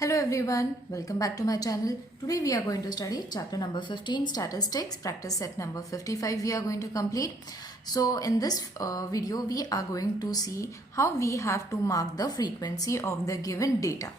Hello everyone, welcome back to my channel. Today we are going to study chapter number 15 statistics, practice set number 55 we are going to complete. So in this video we are going to see how we have to mark the frequency of the given data.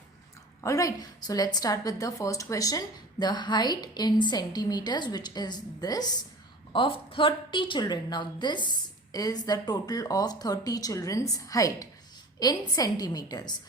Alright, so let's start with the first question. The height in centimeters, which is this, of 30 children. Now this is the total of 30 children's height in centimeters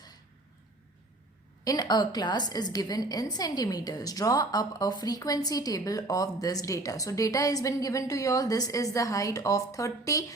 in a class is given in centimeters. Draw up a frequency table of this data. So data has been given to you all. This is the height of 30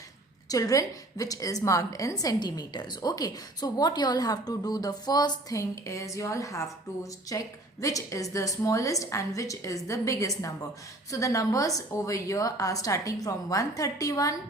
children which is marked in centimeters. Okay, so what you all have to do, the first thing is you all have to check which is the smallest and which is the biggest number. So the numbers over here are starting from 131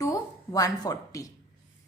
to 140.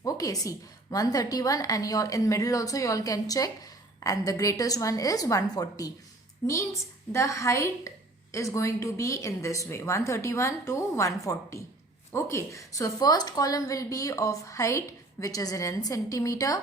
Okay, see 131, and you all in middle also you all can check, and the greatest one is 140. Means the height is going to be in this way, 131 to 140. Okay, so first column will be of height, which is in centimeter.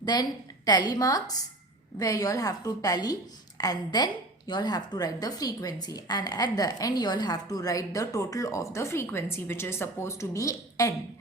Then tally marks, where you all have to tally, and then you all have to write the frequency, and at the end you all have to write the total of the frequency, which is supposed to be n.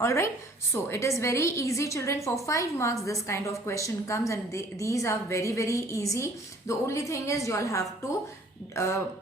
Alright, so it is very easy, children. For 5 marks this kind of question comes, and these are very easy. The only thing is you all have to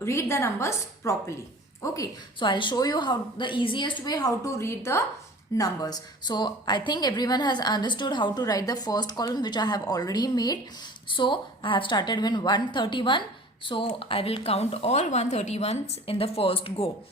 read the numbers properly. Okay, so I'll show you how the easiest way how to read the numbers. So I think everyone has understood how to write the first column, which I have already made. So I have started with 131. So I will count all 131s in the first go.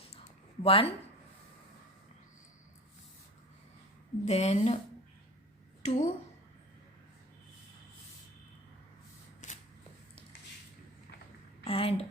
1, then 2, and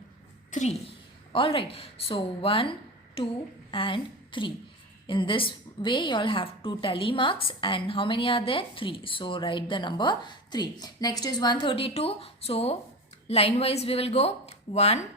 3. Alright, so 1, 2 and 3. In this way you all have to tally marks, and how many are there? 3. So write the number 3. Next is 132. So line wise we will go 1,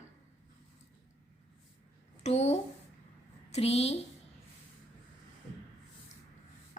2, 3,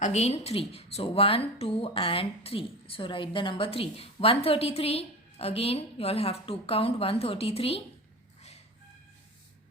again 3. So 1, 2 and 3. So write the number 3. 133. Again you all have to count 133.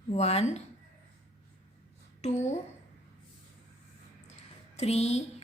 1, 2, 3,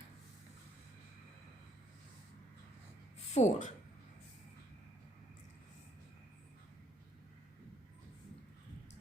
4.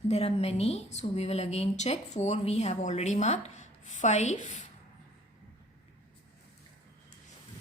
There are many, so we will again check. 4 we have already marked. 5.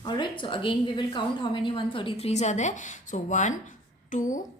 Alright, so again we will count how many 133s are there. So 1, 2,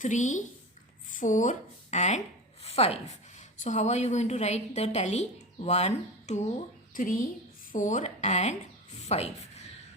3, 4 and 5. So how are you going to write the tally? 1, 2, 3, 4 and 5.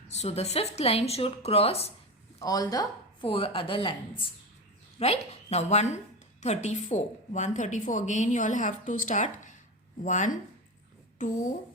So the fifth line should cross all the 4 other lines. Right? Now 134. 134 again you all have to start. 1, 2,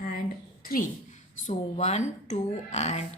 and 3. So 1, 2 and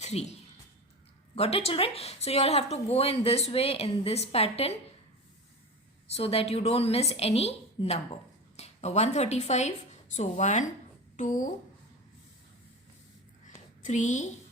3. Got it, children? So you all have to go in this way, in this pattern, so that you don't miss any number. Now 135. So 1, 2, 3,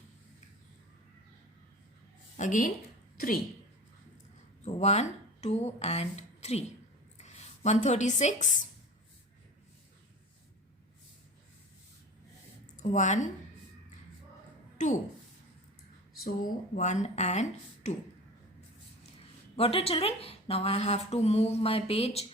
again 3. So 1, 2 and 3. 136. 1, 2. So 1 and 2. Got it, children? Now I have to move my page.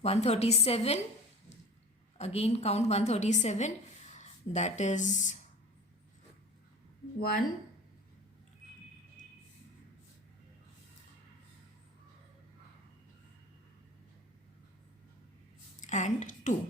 137. Again count 137. That is 1, and 2.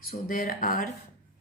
So there are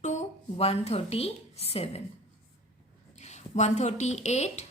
2 137. 138.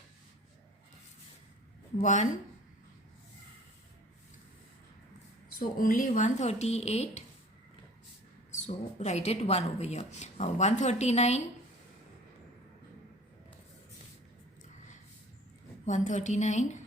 1. So only 138. So write it 1 over here. 139. 139.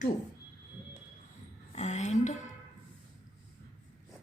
2 and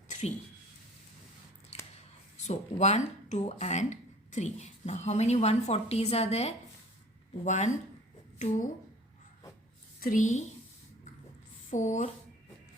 3. So 1, 2 and 3. Now how many 140s are there? 1, 2, 3, 4,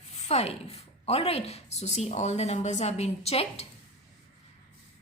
5. Alright, so see, all the numbers have been checked.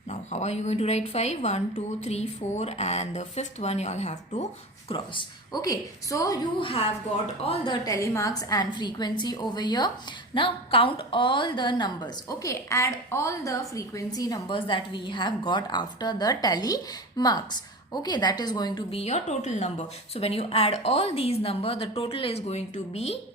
Now how are you going to write 5? 1, 2, 3, 4 and the fifth one you all have to cross. Okay, so you have got all the tally marks and frequency over here. Now count all the numbers. Okay, add all the frequency numbers that we have got after the tally marks. Okay, that is going to be your total number. So when you add all these numbers, the total is going to be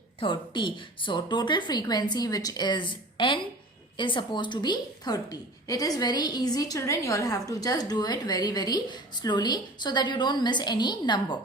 30. So total frequency, which is n, is supposed to be 30. It is very easy, children. You all have to just do it very slowly so that you don't miss any number.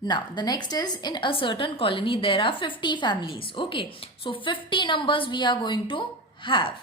Now the next is, in a certain colony there are 50 families. Okay, so 50 numbers we are going to have.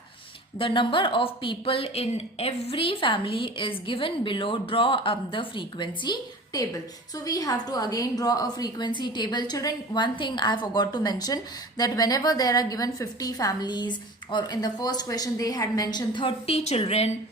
The number of people in every family is given below. Draw up the frequency table. So we have to again draw a frequency table. Children, one thing I forgot to mention, that whenever there are given 50 families, or in the first question they had mentioned 30 children.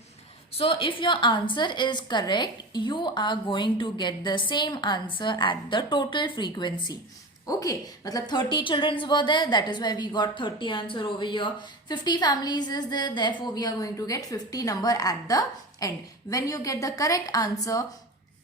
So if your answer is correct, you are going to get the same answer at the total frequency. Okay, matlab 30 children were there, that is why we got 30 answer over here. 50 families is there, therefore we are going to get 50 number at the end. When you get the correct answer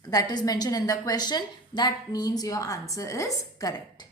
that is mentioned in the question, that means your answer is correct.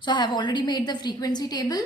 So I have already made the frequency table,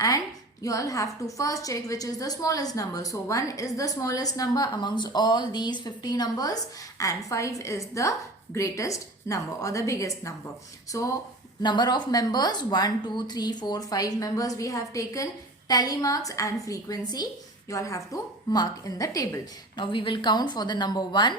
and you all have to first check which is the smallest number. So 1 is the smallest number amongst all these 50 numbers, and 5 is the greatest number or the biggest number. So number of members, 1, 2, 3, 4, 5 members we have taken. Tally marks and frequency you all have to mark in the table. Now we will count for the number 1.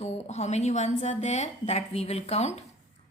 So how many ones are there? That we will count.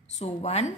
So 1.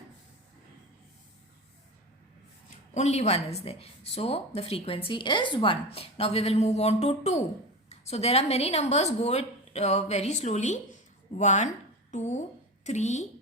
Only 1 is there. So the frequency is 1. Now we will move on to 2. So there are many numbers. Go it very slowly. 1, 2, 3,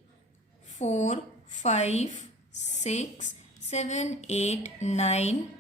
4, 5, 6, 7, 8, 9,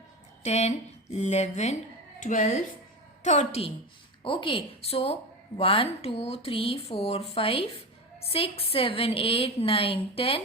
10, 11, 12, 13. Okay, so 1, 2, 3, 4, 5, 6, 7, 8, 9, 10,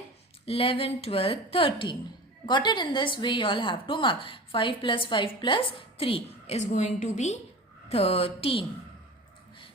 11, 12, 13. Got it? In this way you all have to mark. 5 plus 5 plus 3 is going to be 13.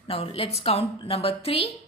Now let's count number 3.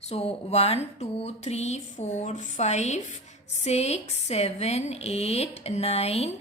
So 1, 2, 3, 4, 5, 6, 7, 8, 9,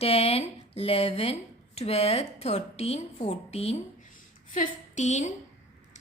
10, 11, 12, 13, 14, 15,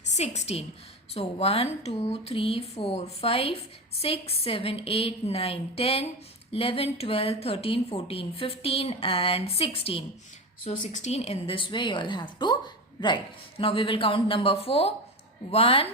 16. So 1, 2, 3, 4, 5, 6, 7, 8, 9, 10, 11, 12, 13, 14, 15 and 16. So 16 in this way you all have to write. Now we will count number 4. 1,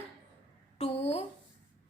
2,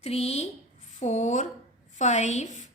3, 4, 5,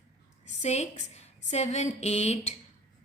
6, 7, 8,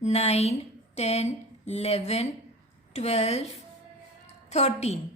9, 10, 11, 12, 13.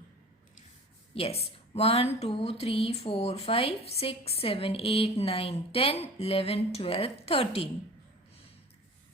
Yes. 1, 2, 3, 4, 5, 6, 7, 8, 9, 10, 11, 12, 13.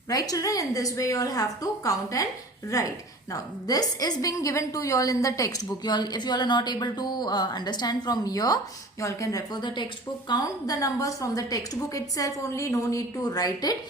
Right, children? In this way you all have to count and write. Now this is being given to you all in the textbook. You all, if you all are not able to understand from here, you all can refer the textbook. Count the numbers from the textbook itself only. No need to write it.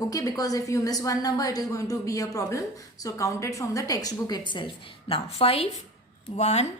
Okay, because if you miss one number, it is going to be a problem. So count it from the textbook itself. Now 5, 1,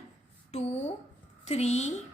2, 3,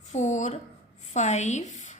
4, 5,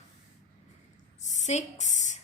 6,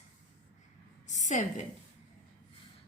7.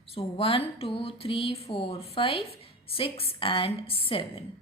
So 1, 2, 3, 4, 5, 6 and 7.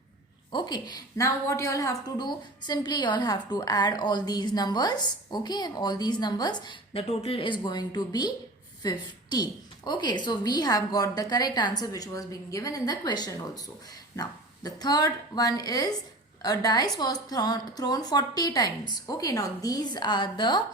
Okay, now what you all have to do, simply you all have to add all these numbers. Okay, all these numbers, the total is going to be 50. Okay, so we have got the correct answer which was being given in the question also. Now the third one is, a dice was thrown 40 times. Okay, now these are the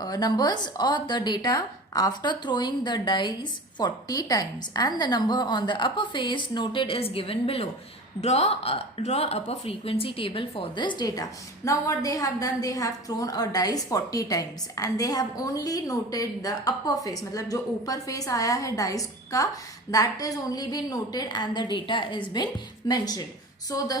numbers or the data after throwing the dice 40 times and the number on the upper face noted is given below. Draw up a frequency table for this data. Now what they have done, they have thrown a dice 40 times and they have only noted the upper face. मतलब जो ऊपर face आया है dice का, that is only been noted and the data is been mentioned. So the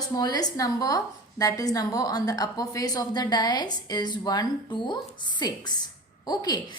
smallest number, that is number on the upper face of the dice, is 1 to 6. Okay,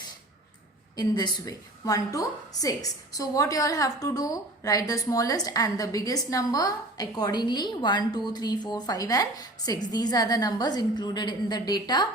in this way 1 to 6. So what you all have to do, write the smallest and the biggest number accordingly. 1, 2, 3, 4, 5 and 6. These are the numbers included in the data.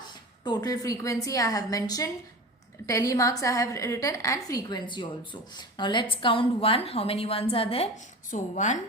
Total frequency I have mentioned, telemarks I have written, and frequency also. Now let's count 1. How many ones are there? So 1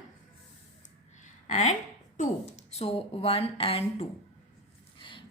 and 2. So 1 and 2.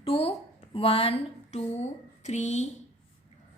2, 1, 2, 3,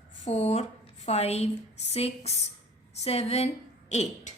4, 5, 6, 7, 8.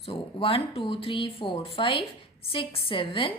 So 1, 2, 3, 4, 5, 6, 7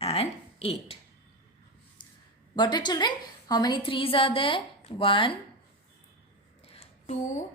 and 8. Got it, children? How many 3s are there? 1, 2,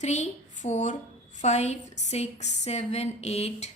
3, 4, 5, 6, 7, 8,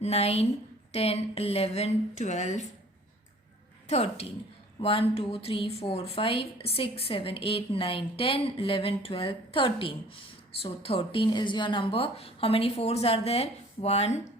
9, 10, 11, 12, 13. 1, 2, 3, 4, 5, 6, 7, 8, 9, 10, 11, 12, 13. So 13 is your number. How many 4s are there? 1,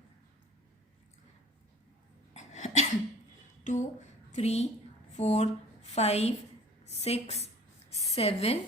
2, 3, 4, 5, 6, 7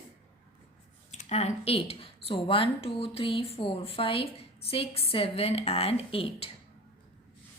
and 8. So 1, 2, 3, 4, 5, 6, 7 and 8.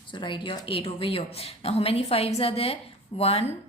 So write your 8 over here. Now how many 5s are there? 1,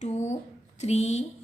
2, 3,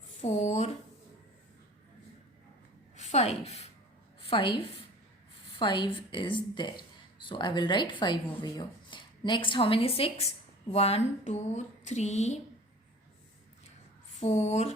4, 5. 5 is there. So I will write 5 over here. Next, how many 6? 1, 2, 3, 4.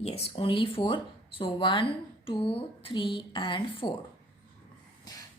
Yes, only 4. So 1, 2, 3 and 4.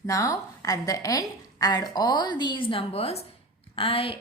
Now at the end, add all these numbers.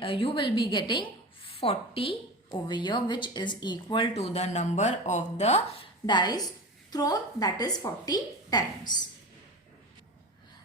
You will be getting 40 over here, which is equal to the number of the dice thrown, that is 40 times.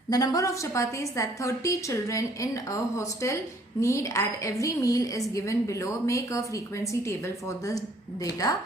The number of chapatis that 30 children in a hostel need at every meal is given below. Make a frequency table for this data.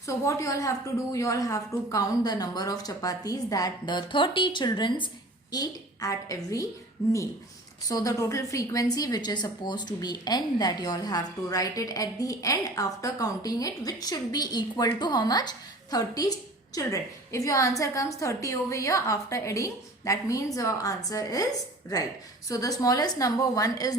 So what you all have to do, you all have to count the number of chapatis that the 30 children eat at every meal. So the total frequency, which is supposed to be n, that you all have to write it at the end after counting it, which should be equal to how much? 30 children. If your answer comes 30 over here after adding, that means your answer is right. So the smallest number 1 is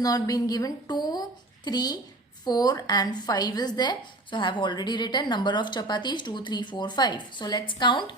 not being given. 2, 3, 4 and 5 is there. So I have already written number of chapatis 2, 3, 4, 5. So let's count.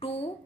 2,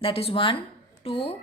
that is 1, 2,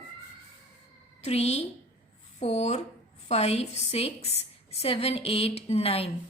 3, 4, 5, 6, 7, 8, 9.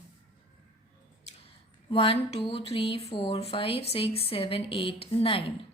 1, 2, 3, 4, 5, 6, 7, 8, 9.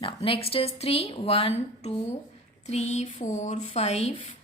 Now next is 3. 1, 2, 3, 4, 5,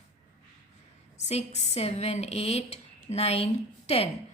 6, 7, 8, 9, 10.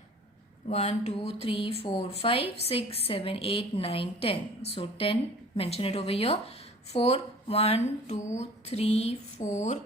1, 2, 3, 4, 5, 6, 7, 8, 9, 10. So 10, mention it over here. 4, 1, 2, 3, 4,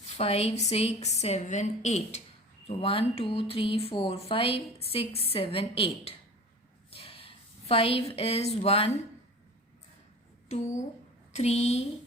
5, 6, 7, 8. So 1, 2, 3, 4, 5, 6, 7, 8. 5 is 1, 2, 3,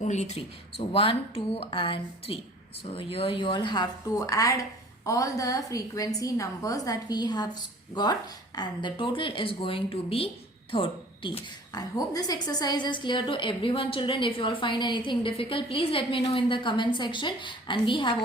only 3. So 1, 2 and 3. So here you all have to add all the frequency numbers that we have got, and the total is going to be 30. I hope this exercise is clear to everyone, children. If you all find anything difficult, please let me know in the comment section. And we have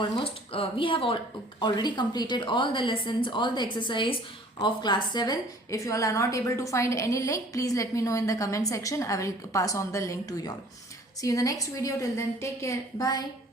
already completed all the lessons, all the exercise of class 7. If you all are not able to find any link, please let me know in the comment section. I will pass on the link to you all. See you in the next video. Till then, take care. Bye.